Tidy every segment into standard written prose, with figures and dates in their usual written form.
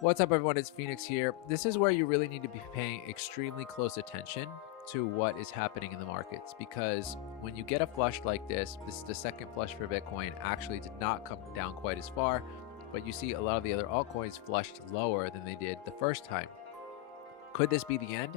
What's up, everyone? It's Phoenix here. This is where you really need to be paying extremely close attention to what is happening in the markets, because when you get a flush like this is the second flush for Bitcoin, actually did not come down quite as far, but you see a lot of the other altcoins flushed lower than they did the first time. Could this be the end?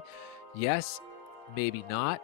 Yes, maybe not.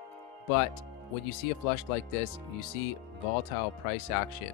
But when you see a flush like this, you see volatile price action,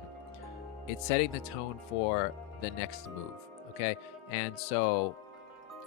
it's setting the tone for the next move. Okay. And so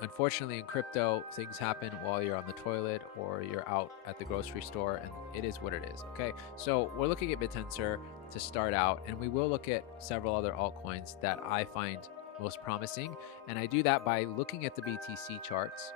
unfortunately in crypto, things happen while you're on the toilet or you're out at the grocery store, and it is what it is. Okay. So we're looking at Bittensor to start out, and we will look at several other altcoins that I find most promising. And I do that by looking at the BTC charts,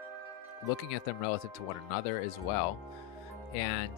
looking at them relative to one another as well, and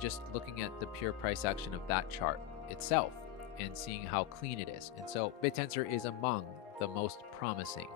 just looking at the pure price action of that chart itself and seeing how clean it is. And so Bittensor is among the most promising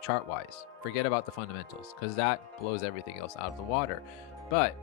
chart wise. Forget about the fundamentals, because that blows everything else out of the water, but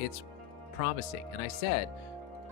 it's promising. And I said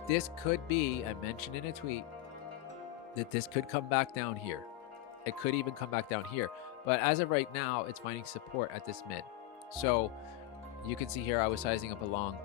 this could be, I mentioned in a tweet that this could come back down here. It could even come back down here, but as of right now, it's finding support at this mid. So you can see here I was sizing up along.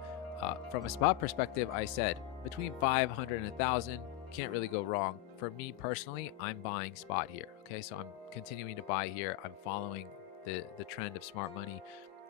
From a spot perspective, I said between 500 and 1,000, can't really go wrong. For me personally, I'm buying spot here. Okay, so I'm continuing to buy here. I'm following the trend of smart money.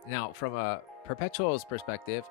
Now, from a perpetuals perspective,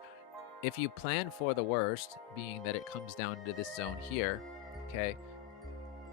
if you plan for the worst, being that it comes down to this zone here, okay,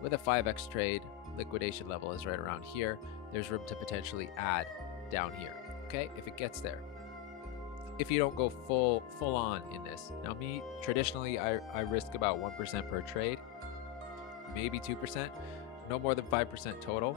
with a 5x trade, liquidation level is right around here. There's room to potentially add down here, okay, if it gets there. If you don't go full on in this. Now me, traditionally, I risk about 1% per trade, maybe 2%, no more than 5% total.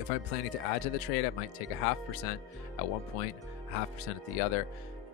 If I'm planning to add to the trade, I might take a 0.5% at one point, a 0.5% at the other.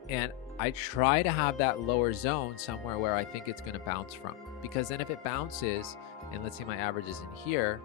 And I try to have that lower zone somewhere where I think it's going to bounce from, because then if it bounces, and let's say my average is in here,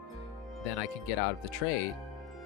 then I can get out of the trade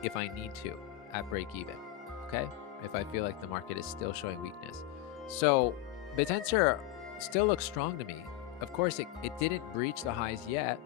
if I need to at break even, okay? If I feel like the market is still showing weakness. So Bittensor still looks strong to me. Of course, it didn't breach the highs yet,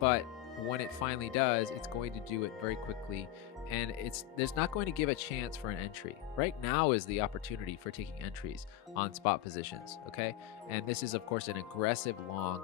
but when it finally does, it's going to do it very quickly, and there's not going to give a chance for an entry. Right now is the opportunity for taking entries on spot positions, okay? And this is, of course, an aggressive long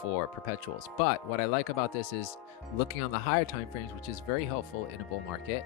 for perpetuals. But what I like about this is looking on the higher time frames, which is very helpful in a bull market.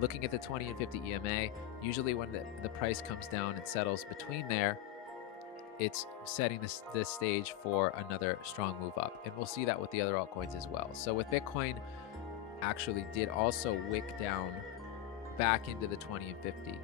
Looking at the 20 and 50 EMA, usually when the price comes down and settles between there, it's setting this stage for another strong move up. And we'll see that with the other altcoins as well. So with Bitcoin, actually did also wick down back into the 20 and 50.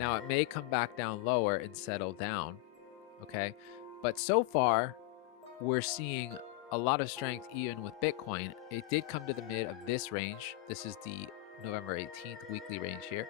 Now it may come back down lower and settle down, okay? But so far, we're seeing a lot of strength even with Bitcoin. It did come to the mid of this range. This is the November 18th weekly range here.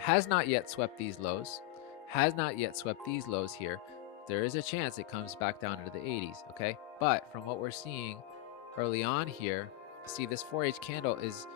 Has not yet swept these lows. Has not yet swept these lows here. There is a chance it comes back down into the 80s, okay? But from what we're seeing early on here, see this 4H candle is,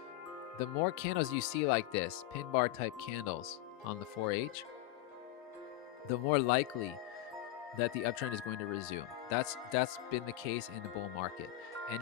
the more candles you see like this, pin bar type candles on the 4H, the more likely that the uptrend is going to resume. That's been the case in the bull market. And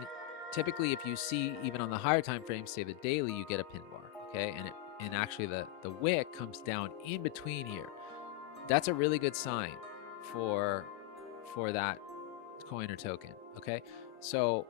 typically if you see even on the higher time frames, say the daily, you get a pin bar, okay? And actually the wick comes down in between here. That's a really good sign for that coin or token, okay? So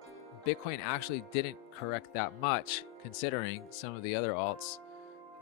Bitcoin actually didn't correct that much considering some of the other alts.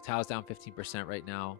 TAO's down 15% right now.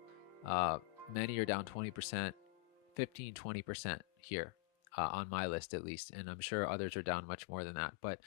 Many are down 20%. 15, 20% here on my list at least. And I'm sure others are down much more than that. But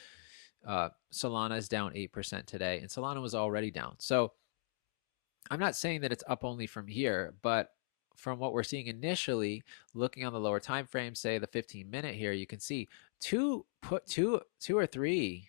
Solana is down 8% today, and Solana was already down. So I'm not saying that it's up only from here, but from what we're seeing initially, looking on the lower time frame, say the 15-minute here, you can see two or three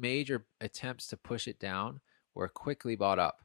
major attempts to push it down were quickly bought up.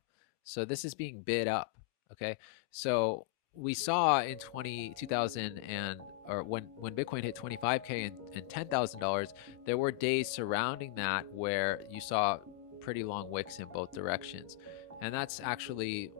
So this is being bid up, okay? So we saw in 2000 and or when Bitcoin hit 25K and $10,000, there were days surrounding that where you saw pretty long wicks in both directions. And that's actually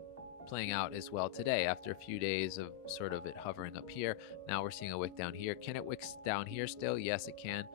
playing out as well today after a few days of sort of it hovering up here. Now we're seeing a wick down here. Can it wick down here still? Yes, it can.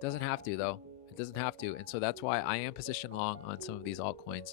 Doesn't have to though. It doesn't have to. And so that's why I am positioned long on some of these altcoins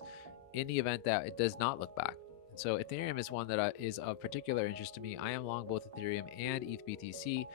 in the event that it does not look back. So Ethereum is one that is of particular interest to me. I am long both Ethereum and ETH BTC,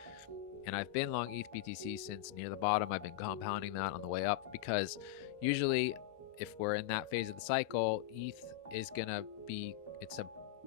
and I've been long ETH BTC since near the bottom. I've been compounding that on the way up because usually if we're in that phase of the cycle, ETH is gonna be, it's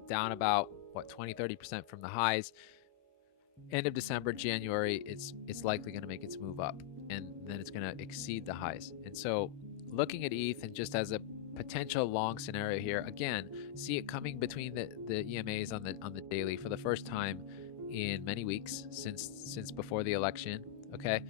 down about what, 20-30% from the highs. End of December, January, it's likely going to make its move up, and then it's going to exceed the highs. And so looking at ETH and just as a potential long scenario here, again, see it coming between the EMAs on the daily for the first time in many weeks since before the election. Okay,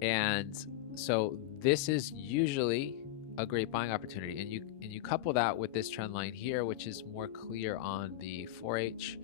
and so this is usually a great buying opportunity, and you couple that with this trend line here, which is more clear on the 4H.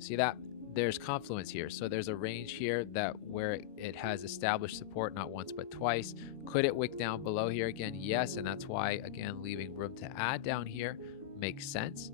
See that? There's confluence here. So there's a range here that where it has established support not once but twice. Could it wick down below here again? Yes, and that's why, again, leaving room to add down here makes sense.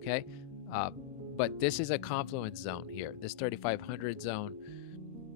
Okay, but this is a confluence zone here. This 3,500 zone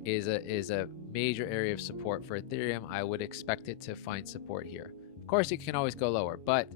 is a major area of support for Ethereum. I would expect it to find support here. Of course, it can always go lower, but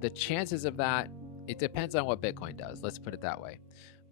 the chances of that, it depends on what Bitcoin does. Let's put it that way.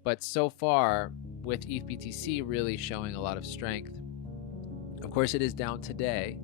But so far, with ETH BTC really showing a lot of strength, of course it is down today.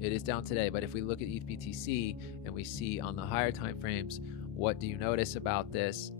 It is down today, but if we look at ETH BTC and we see on the higher time frames, what do you notice about this?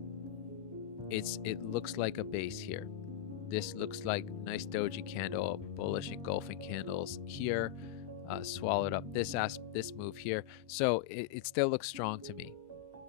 It looks like a base here. This looks like nice doji candle, bullish engulfing candles here, swallowed up this move here. So it still looks strong to me.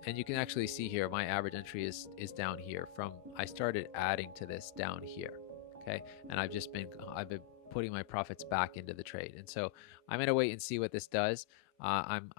And you can actually see here, my average entry is down here from, I started adding to this down here, okay? And I've been putting my profits back into the trade. And so I'm gonna wait and see what this does. I'm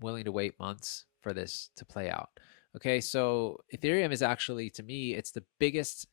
willing to wait months for this to play out. Okay, so Ethereum is actually, to me, it's the biggest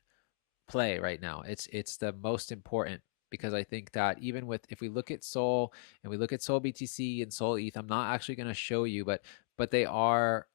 play right now. It's the most important, because I think that even with, if we look at Sol and we look at Sol BTC and Sol ETH, I'm not actually gonna show you, but they are,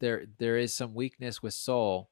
there is some weakness with Sol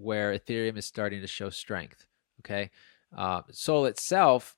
where Ethereum is starting to show strength. Okay, Sol itself,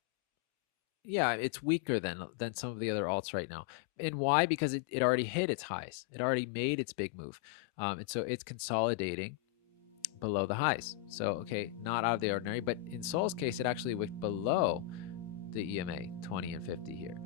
yeah, it's weaker than some of the other alts right now. And why? Because it already hit its highs. It already made its big move, and so it's consolidating below the highs. So okay, not out of the ordinary. But in Sol's case, it actually wicked below the EMA 20 and 50 here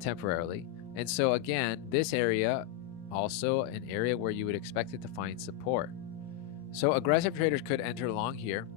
temporarily. And so again, this area, also an area where you would expect it to find support. So aggressive traders could enter long here.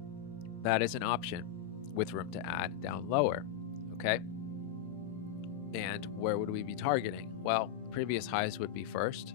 That is an option with room to add down lower. Okay. And where would we be targeting? Well, previous highs would be first,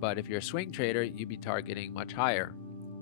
but if you're a swing trader, you'd be targeting much higher,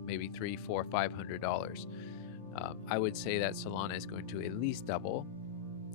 maybe $300, $400, $500. I would say that Solana is going to at least double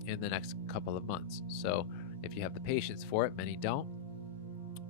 in the next couple of months. So if you have the patience for it, many don't.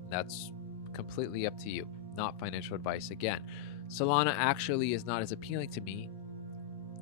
That's completely up to you, not financial advice. Again, Solana actually is not as appealing to me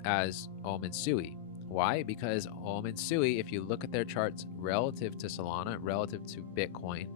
as Ohm and Sui. Why? Because Ohm and Sui, if you look at their charts relative to Solana, relative to Bitcoin,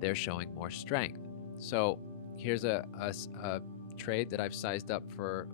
they're showing more strength. So here's a trade that I've sized up for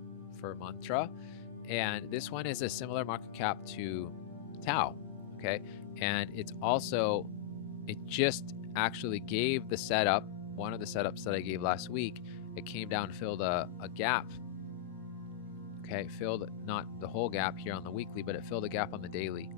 Mantra, and this one is a similar market cap to TAO. Okay, and it's also, it just actually gave the setup, one of the setups that I gave last week. It came down, filled a gap. Okay, filled not the whole gap here on the weekly, but it filled a gap on the daily.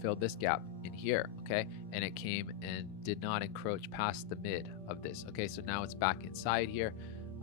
Filled this gap in here, okay, and it came and did not encroach past the mid of this. Okay, so now it's back inside here,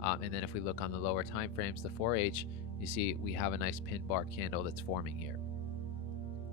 and then if we look on the lower time frames, the 4H, you see we have a nice pin bar candle that's forming here.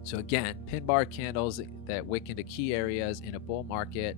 So again, pin bar candles that wick into key areas in a bull market,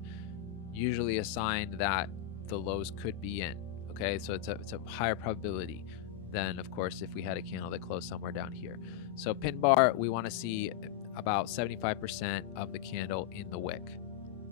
usually a sign that the lows could be in. Okay, so it's a higher probability than, of course, if we had a candle that closed somewhere down here. So pin bar, we want to see about 75% of the candle in the wick.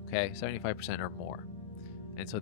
Okay, 75% or more. And so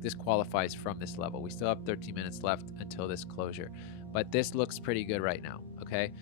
this qualifies from this level. We still have 13 minutes left until this closure, but this looks pretty good right now. Okay,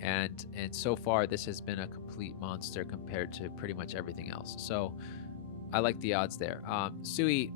and so far this has been a complete monster compared to pretty much everything else. So I like the odds there. Sui,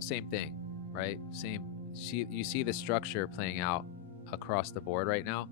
same thing, right? Same. You see the structure playing out across the board right now.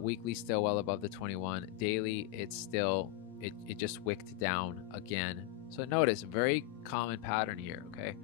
Weekly still well above the 21. Daily, it's still, it just wicked down again. So notice, very common pattern here, okay?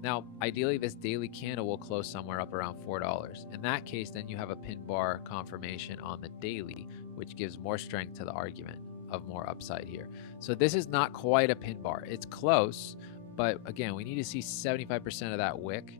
Now, ideally, this daily candle will close somewhere up around $4. In that case, then you have a pin bar confirmation on the daily, which gives more strength to the argument of more upside here. So this is not quite a pin bar. It's close, but again, we need to see 75% of that wick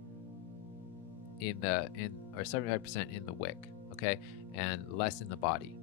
or 75% in the wick, okay, and less in the body.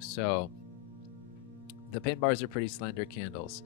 So the pin bars are pretty slender candles.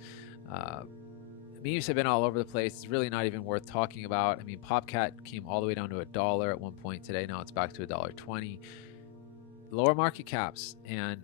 Memes have been all over the place. It's really not even worth talking about. I mean, PopCat came all the way down to $1 at one point today. Now it's back to $1.20. Lower market caps and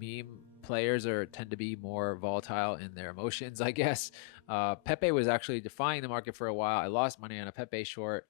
meme players tend to be more volatile in their emotions, I guess. Pepe was actually defying the market for a while. I lost money on a Pepe short,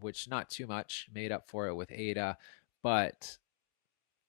which not too much, made up for it with ADA, but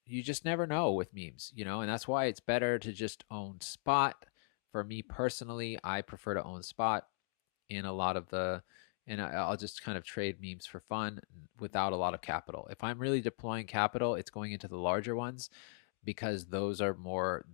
you just never know with memes, and that's why it's better to just own spot. For me personally, I prefer to own spot in a lot of and I'll just kind of trade memes for fun without a lot of capital. If I'm really deploying capital, it's going into the larger ones because those are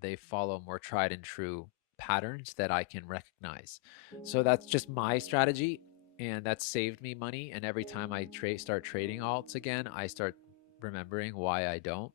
they follow more tried and true patterns that I can recognize. So that's just my strategy, and that's saved me money. And every time I start trading alts again, I start remembering why I don't.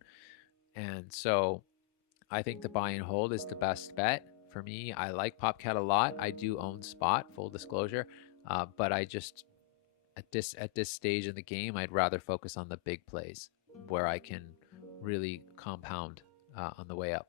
And so I think the buy and hold is the best bet for me. I like PopCat a lot. I do own spot, full disclosure, but I just at this stage in the game, I'd rather focus on the big plays where I can really compound on the way up.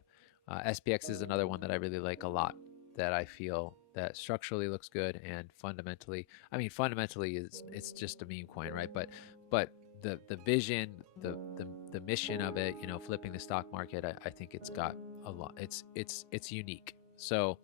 SPX is another one that I really like a lot, that I feel that structurally looks good, and fundamentally, it's just a meme coin, right? But the vision, the mission of it, flipping the stock market, I think it's got a lot. It's unique. So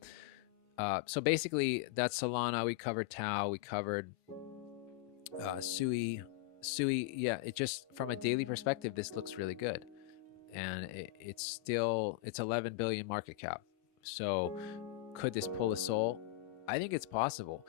basically that's Solana. We covered TAO. We covered SUI. Yeah, it just, from a daily perspective, this looks really good, and it's 11 billion market cap. So could this pull a SOL? I think it's possible.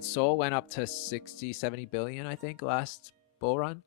SOL went up to 60-70 billion, I think, last bull run.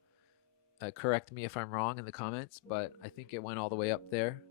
Correct me if I'm wrong in the comments, but I think it went all the way up there,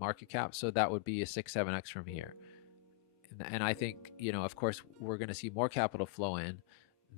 market cap. So that would be a 6-7x from here. And I think, of course, we're going to see more capital flow in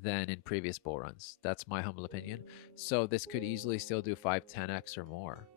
than in previous bull runs. That's my humble opinion. So this could easily still do 5-10x or more.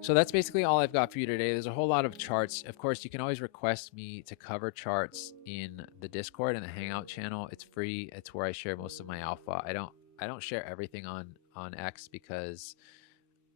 So that's basically all I've got for you today. There's a whole lot of charts. Of course, you can always request me to cover charts in the Discord and the Hangout channel. It's free. It's where I share most of my alpha. I don't share everything on X because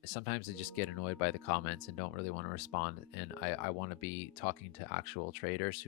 sometimes I just get annoyed by the comments and don't really want to respond. And I want to be talking to actual traders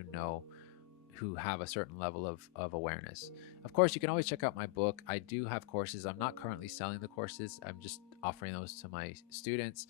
who have a certain level of awareness. Of course, you can always check out my book. I do have courses. I'm not currently selling the courses. I'm just offering those to my students,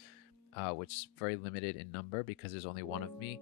which is very limited in number because there's only one of me.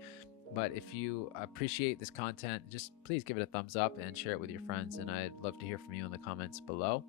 But if you appreciate this content, just please give it a thumbs up and share it with your friends. And I'd love to hear from you in the comments below.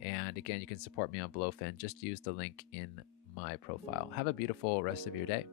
And again, you can support me on Blowfin. Just use the link in my profile. Have a beautiful rest of your day.